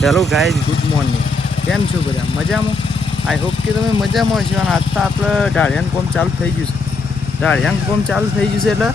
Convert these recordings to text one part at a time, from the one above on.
Hello guys, good morning. કેમ છો બધા? મજામાં? આઈ હોપ કે તમે મજામાં હશો. અને આજ તો આપણે ઢાળિયાનું કામ ચાલુ થઈ ગયું છે. ઢાળિયાનું કામ ચાલુ થઈ ગયું છે એટલે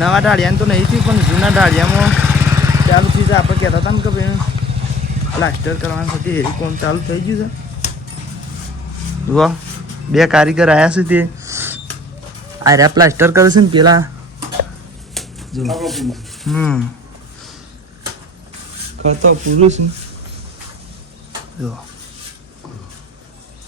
નવા ઢાળિયાનું તો નહીં થયું, પણ જૂના ઢાળિયામાં ચાલુ થઈ છે. આપણે કહેતા હતા ને કે ભાઈ પ્લાસ્ટર કરવાનું હતી, એ કામ ચાલુ થઈ ગયું છે. જુઓ, બે કારીગર આવ્યા છે. તે આર્યા પ્લાસ્ટર કરે છે ને પેલા ખતો પૂરું છે. જો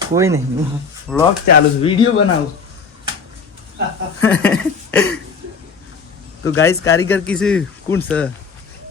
કોઈ નહીં, વ્લોગ ચાલુ છે, વિડીયો બનાવું. તો ગાઈસ કારીગર કિસી કોણ છે?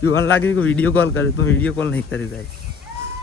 યુવાન લાગે કે વિડીયો કોલ કરે, તો વિડીયો કોલ નહીં કર્યો ગાઈસ.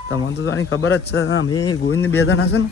તમને તો આની ખબર જ છે. અમે ગોવિંદને બે જણા છે ને,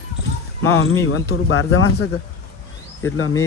મારા મમ્મી યુવાન થોડું બહાર જવાનું છે કે, એટલે અમે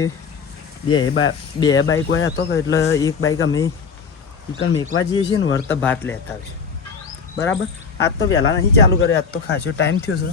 બે બાઈક વાળા હતો કે, એટલે એક બાઈક અમે ઇકન મેકવા જઈએ છીએ ને વળતા ભાત લેતા આવીએ. બરાબર. આજ તો વહેલા નહીં ચાલુ કરે, આજ તો ખાસો ટાઈમ થયો છે.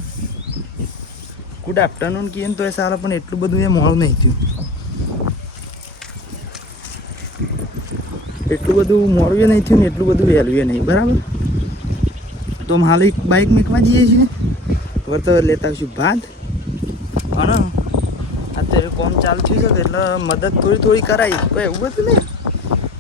ગુડ આફ્ટરનૂન કહીએ ને તો એ સારા, પણ એટલું બધું એ મોડું નહીં થયું. એટલું બધું મોડું એ નહીં થયું ને એટલું બધું વહેલું એ નહીં. બરાબર. તો હાલ એક બાઇક મેકવા જઈએ છીએ, વળતા લેતા આવીશું ભાત. અને અત્યારે કોમ ચાલુ થયું છે એટલે મદદ થોડી કરાવી, કોઈ એવું બધું નહીં,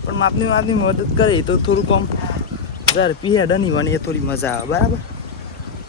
પણ માપની મદદ કરી તો થોડું કોમ ઝડપી હેડ નહીં વને, એ થોડી મજા આવે. બરાબર.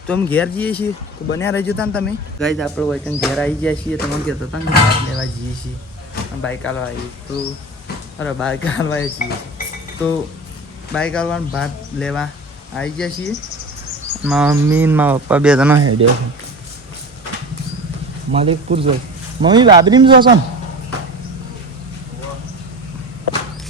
તો અમે ઘેર જઈએ છીએ, તો બન્યા રહેજો તા ને તમે. ગાઈઝ આપણે વૈકન ઘેર આવી ગયા છીએ. તમે કહેતા હતા ને બાઇક લેવા જઈએ છીએ, બાઇક હાલવા આવીએ તો બાઇક હાલવા છીએ, તો બાઇક હાલવાનું ભાત લેવા આવી ગયા છીએ. મારા મમ્મી ને મારા પપ્પા બે જણા હેડ્યા છે. માલિકપુર જો મમ્મી બાબરીમાં જોશો ને,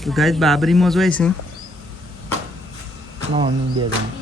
તો ગાઈઝ બાબરીમાં જોઈ છે મારા મમ્મી બે જણા.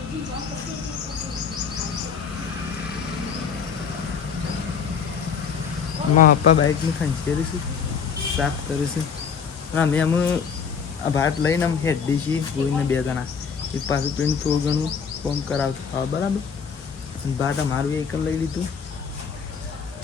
મારા પપ્પા બાઇકની ખંચેરી છે, સાફ કરે છે. અમે ભાત લઈને અમે હેડી છીએ. ગોઈને બે જણા એક પાછું પીને થોડું ઘણું કોમ કરાવતું ખાવા. બરાબર. ભાત અમારું એક લઈ લીધું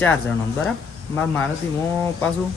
4 જણો. બરાબર. મારા માણસથી હું પાછું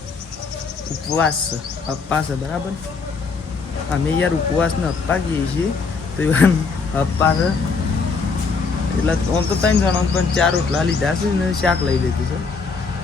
ઉપવાસ છે, અપ્પા છે. બરાબર. અમે યાર ઉપવાસને અપ્પા કહીએ છીએ, તો અપ્પા છે એટલે આમ તો 3 જણો, પણ 4 રોટલા લીધા છે ને શાક લઈ લીધું છે.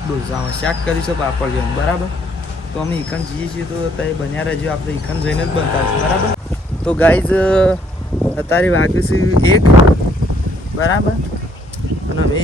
ડોસામાં શાક કરીશું પાપડ જેવું. બરાબર. તો અમે ઈકન જઈએ છીએ, તો અત્યારે બન્યા રહેજો. આપણે ઈકન જઈને જ બનતા. બરાબર. તો ગાઈઝ અત્યારે વાગ્યું છે 1. બરાબર. અને અમે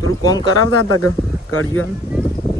થોડું કોમ કરાવતા હતા કે કર્યું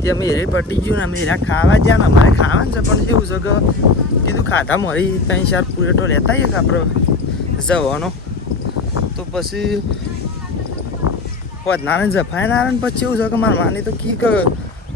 તે અમે હેરે પટી ગયું ને અમે હેરા ખાવા ગયા ને અમારે ખાવાનું છે, પણ એવું છે કે કીધું ખાધા મારી 3-4 પ્લેટો લેતા આવીએ કે આપણે જવાનો. તો પછી વધનારે જફાય ના ને પછી એવું છે કે મારા માની તો કી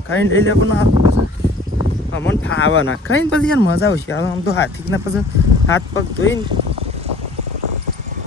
ખાઈને લઈ લે, પણ અમને ફાવે ના ખાઈને પછી યાર મજા આવશે. આમ તો હાથી ના પછી હાથ પગ ધોઈને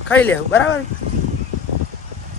ખાઈ લેવું. બરાબર.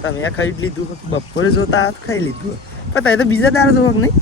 તમે આ ખાઈ જ લીધું, બપોરે જોતા હાથ ખાઈ લીધું, પણ તમે તો બીજા દાર જોવો કે નહીં.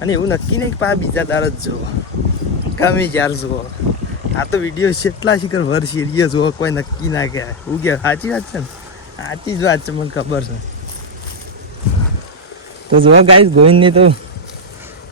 અને એવું નક્કી નહીં કે પા બીજા દાર જ જોવો, ગમે જ્યારે જોવો. આ તો વિડીયો કેટલા શીખર વર્ષ એરિયા જોવો, કોઈ નક્કી ના કહેવાય. એવું કે સાચી વાત છે ને? સાચી જ વાત છે, મને ખબર છે. તો જોવા ગાઈસ ગોવિંદને તો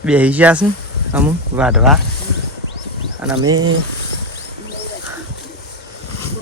બેસી ગયા છે અમુક વાઢવા, અને અમે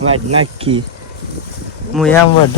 વાઢ નાખી. હું આમ વાઢ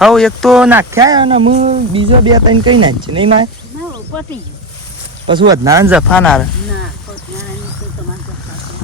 હા એક તો નાખ્યા, અને હું બીજો 2-3 કઈ નાખી નહીં માય પછી વધનારા જફાનાર.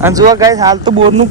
અને જોવા ગાઈસ હાલ તો બોરનું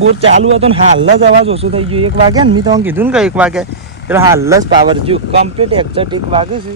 બોર ચાલુ હતો ને હાલ જ અવાજ ઓછો થઈ ગયો. 1 વાગ્યા ને મેં તમને કીધું ને કે 1 વાગે એટલે હાલ જ પાવર જો કમ્પ્લીટ એક્ઝેક્ટ 1 વાગે છે.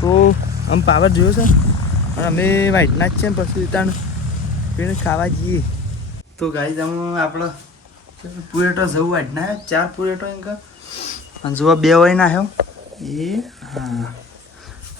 તો આમ પાવર જોયો છે, અને અમે વાઇટના જ છે. પછી ત્યાં પીને ખાવા જઈએ. તો ગાઈસ આમ આપણે પુરેટો જવું વાઇટના 4 પુરેટો એમ કે, અને જોવા 2 હોય ના આવ્યો એ હા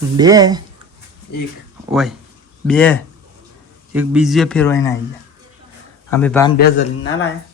2 1 હોય 2 એક બીજી ફેરવાઈને આવી ગયા. અમે ભાન 2 જલ્દી ના લાયા.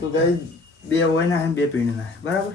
તો ગાઈસ 2 હોય ના 2 પીને ના. બરાબર.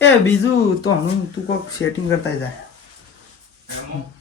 એ બીજું તો હું તું કોઈક સેટિંગ કરતા જાય,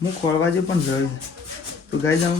હું ખોળવા જે પણ જઈ. તો ગાઈસ આમ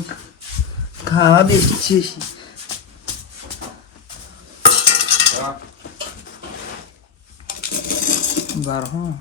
ખાવા બેસી છીએ. બાર હા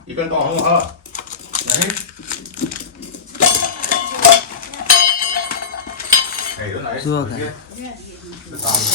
જો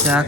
શાક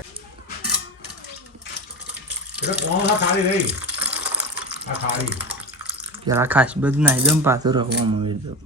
પેલા ખાસ બધું નાખી દઉં પાછું રખવામાં આવી દઉં.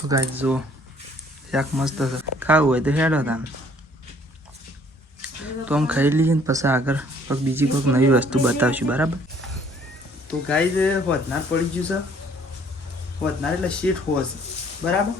તો ગાઈસ જો શાક મસ્ત છે, ખાવું હોય તો હેડો તાન. તો આમ ખાઈ લઈએ ને પછી આગળ કોઈક બીજી કોઈક નવી વસ્તુ બતાવશું. બરાબર. તો ગાઈસ વધનાર પડી ગયું છે. વધનાર એટલે શેઠ હોશ. બરાબર.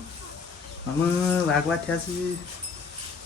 અમે વાગવા થયા છે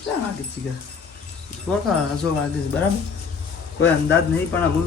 ક્યાં વાગે છે? 100 વાગે છે. બરાબર. કોઈ અંદાજ નહીં, પણ અમે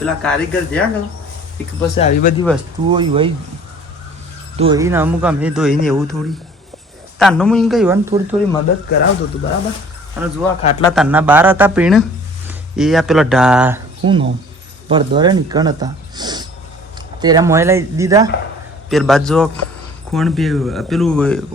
પેલા કારીગર જ્યાં ગયો એક પછી આવી બધી વસ્તુઓ હોય ધોઈને અમુક અમે ધોઈને એવું થોડી તારનો હું એમ કહ્યું થોડી મદદ કરાવતો હતો. બરાબર. અને જો આ ખાટલા તારના બહાર હતા પીણ એ આ પેલો શું નો પડદોરે નીકળ હતા તેરા મોય લાવી દીધા. પેલ બાદ જો કોણ પેલું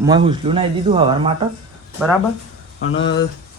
મોય હુસલું નાખી દીધું હવાર માટે. બરાબર. અને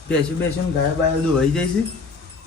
બેસીને ગાયા બાયા ધોવાઈ જાય છે.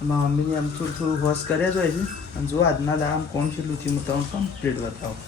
એમાં મમ્મીને આમ થોડું વોશ કર્યા જ હોય છે. અને જો આજના દામ કોણ કેટલું થયું હું તમને કમ્પ્લીટ બતાવું.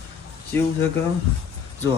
કેવું છે કે જો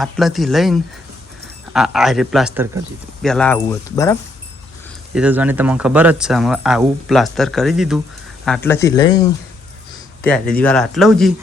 આટલાથી લઈને આ પ્લાસ્ટર કરી દીધું. પહેલાં આવું હતું. બરાબર. એ તો જાણે તમને ખબર જ છે. આવું પ્લાસ્ટર કરી દીધું. આટલાથી લઈ ત્યારે દિવાલ આટલા ઉજી.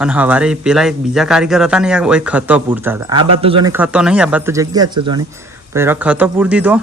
અને સવારે પેલા એક બીજા કારીગર હતા ને એ ખતો પૂરતા હતા. આ બાદ તો જોને ખતો નહીં, આ બાદ તો જગ્યા જ છે જોને. પછી ખતો પૂરી દીધો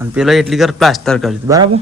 અને પેલો એટલી કર પ્લાસ્ટર કરી દીધું. બરાબર.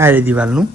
આ રે દિવાલનું.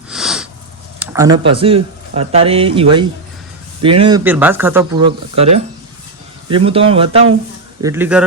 અને પછી અત્યારે એ ભાઈ પીણ પેલ બાદ ખતો પૂરો કર્યો એટલે હું તમને બતાવું. એટલી કર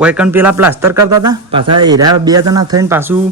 વૈકણ પેલા પ્લાસ્ટર કરતા હતા, પાછા એરા 2 જણા થઈને પાછું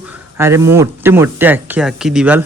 અરે મોટી આખી દિવાલ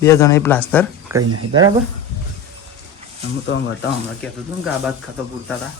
2 જણાએ પ્લાસ્ટર કરી નાખી. બરાબર. હું તો બતાવું હમણાં કહેતો હતો ને કે આ બાદ ખતો પૂરતા હતા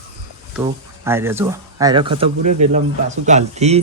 તો આરે જો આરે ખતો પૂર્યો એટલે હું પાછું કાલથી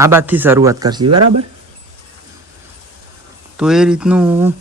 આ બાદથી શરૂઆત કરશી. બરાબર. તો એ રીતનું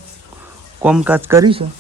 કોમકાજ કરીશું.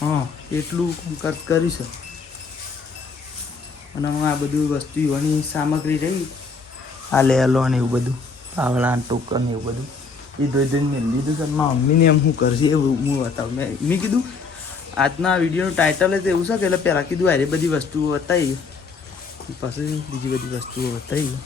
હા, એટલું કોમકાજ કરીશું. અને આ બધું વસ્તુઓની સામગ્રી રહી આ લેલો ને એવું બધું પાવડા ટોકન એવું બધું એ ધોઈને મેં લીધું છે. મારા મમ્મીને એમ શું કરશે એવું હું બતાવું. મેં કીધું આજના વિડીયોનું ટાઇટલ જ એવું છે કે એટલે પહેલાં કીધું અરે બધી વસ્તુઓ બતાવી પછી બીજી બધી વસ્તુઓ બતાવી.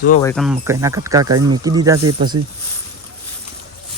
જો ભાઈ કંઈ મકાઈના કટકા કરીને મૂકી દીધા છે પછી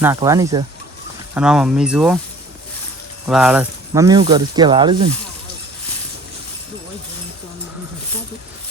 નાખવાની છે. અને મારા મમ્મી જુઓ વાળ મમ્મી શું કરું કે વાળ છે ને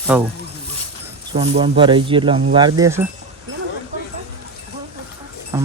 હવ સોન બોન ભરાઈ ગયું એટલે અમે વાર દેશે.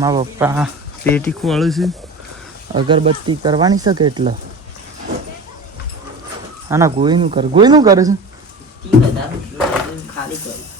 મારા પપ્પા પેટી ખોળું છે અગરબત્તી કરવાની શકે એટલે આના ગોઈનું કરે છે.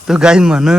તો ગાય મને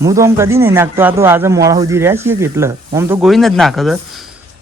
હું તો આમ કદી નહીં નાખતો. આ તો આજે મોડા સુધી રહ્યા છીએ કે એટલે આમ તો ગોઈને જ નાખે છે.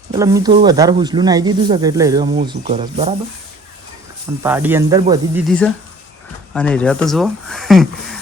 એટલે મેં થોડું વધારે હુસલું નાખી દીધું છે કે એટલે રહ્યો હું શું કરસ. બરાબર. અને પાડી અંદર બધી દીધી છે અને રહ્યો તો જો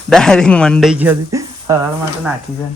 ડાયરેક્ટ મંડાઈ ગયો છે. હવારમાં તો નાખી છે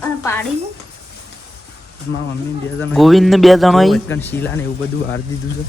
મમ્મી 2 જણા ગોવિંદ 2 જણા શીલા ને એવું બધું હાર દીધું છે.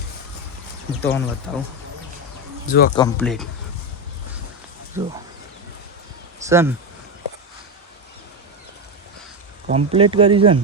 હું તો બતાવું જો કમ્પ્લીટ જો સન કમ્પ્લીટ કરી છે ને.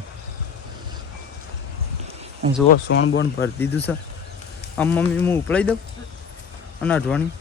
જો સોણ બોણ ભરી દીધું છે. આમ મમ્મી હું ઉપડાઈ દઉં અને અઢવાણી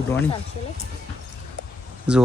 ઉઢવાણી જો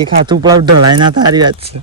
એક હાથ ઉપર ઢળાઈ ના તારી વાત છે.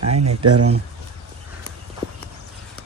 હા નહીં ડરવાનું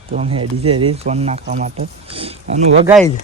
તો અમે હેડી છે રે સોન નાખવા માટે અને વગાઈ જ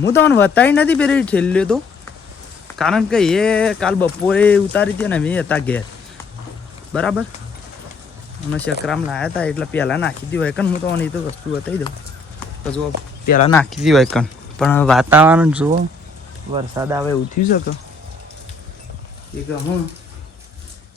હું તમને બતાવી નથી પેલી ઠેલ્યો તો કારણ કે એ કાલ બપોરે ઉતારી હતી ને મેં હતા ઘેર. બરાબર. અને ચક્રામ લાવ્યા હતા એટલે પહેલાં નાખી હતી વૈકણ. હું તો એ તો વસ્તુ બતાવી દઉં તો જો પહેલાં નાખી હતી વૈકણ પણ વાતાવરણ જુઓ વરસાદ આવે એવું થયું છે કે એક હું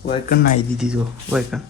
વૈકણ નાખી દીધી જો વૈકણ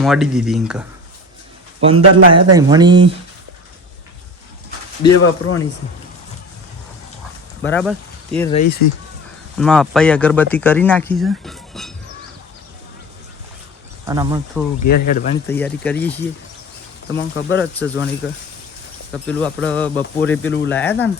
મોડી દીધી ઇંક 15 લાવ્યા હતા મણી 2 વાપરવાની છે. બરાબર. તે રહી છે. મારા પપ્પાએ અગરબત્તી કરી નાખી છે અને અમે થોડું ઘેર હેડવાની તૈયારી કરીએ છીએ. તમને ખબર જ છે જોની કે પેલું આપણે બપોરે પેલું લાવ્યા હતા ને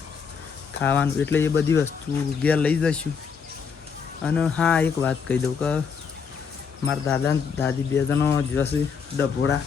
ખાવાનું એટલે એ બધી વસ્તુ ઘેર લઈ જઈશું અને હા એક વાત કહી દઉં કે મારા દાદા ને દાદી બે જણો જોશે ડભોળા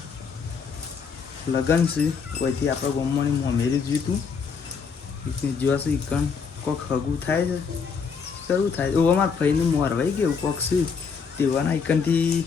લગન છે કોઈથી આપણા ગામમાંની મોમેરી જીતું જોશે ઈકણ કોક હગું થાય છે શરૂ થાય ઓ અમારા ભાઈનું મોરવાઈ કેવું કોક છે તેવાના ઈકણથી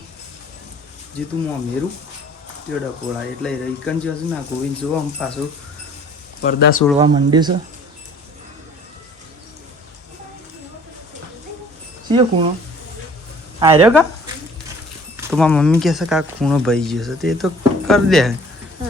જીતું મોમેરું તે ડભોળા એટલે ઈકણ જોશે ના ગોવિંદ જોવા આમ પાછું પડદા છોડવા માંડ્યું છે ખૂણો આવ્યો કા તો મારા મમ્મી કહેશે કે આ ખૂણો ભાઈ ગયો છે તે તો કરી દે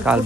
કાલ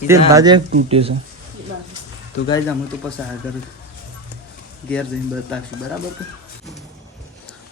તે બાજે તૂટ્યો છે તો ગાય અમે તો પછી આગળ ઘેર જઈને બતાવશું બરાબર કે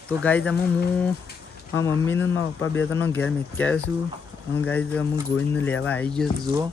તો ગાય અમે હું મારા મમ્મીને મારા પપ્પા બે ત્રણ ઘેર મેકી આવ્યો છું અને ગાય અમે ગોવિંદને લેવા આવી ગયો જુઓ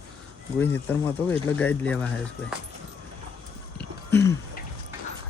ગોવિંદ ખેતરમાં હતો એટલે ગાય જ લેવા આવ્યો છું ભાઈ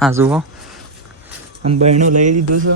હા જુઓ આમ બહેણું લઈ લીધું છે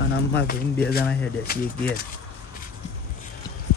અને અમારા ભાઈને બે જણા હેડ્યા છીએ ઘેર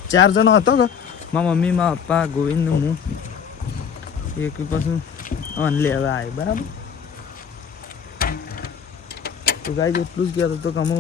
4 જણો હતો કે મારા મમ્મી મારા પપ્પા ગોવિંદ હું એક પાછું અન લેવા આવે બરાબર તો ગાય એટલું જ કહેતો હતો કે અમે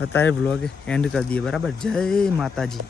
અત્યારે બ્લોગ એન્ડ કરી દઈએ બરાબર જય માતાજી.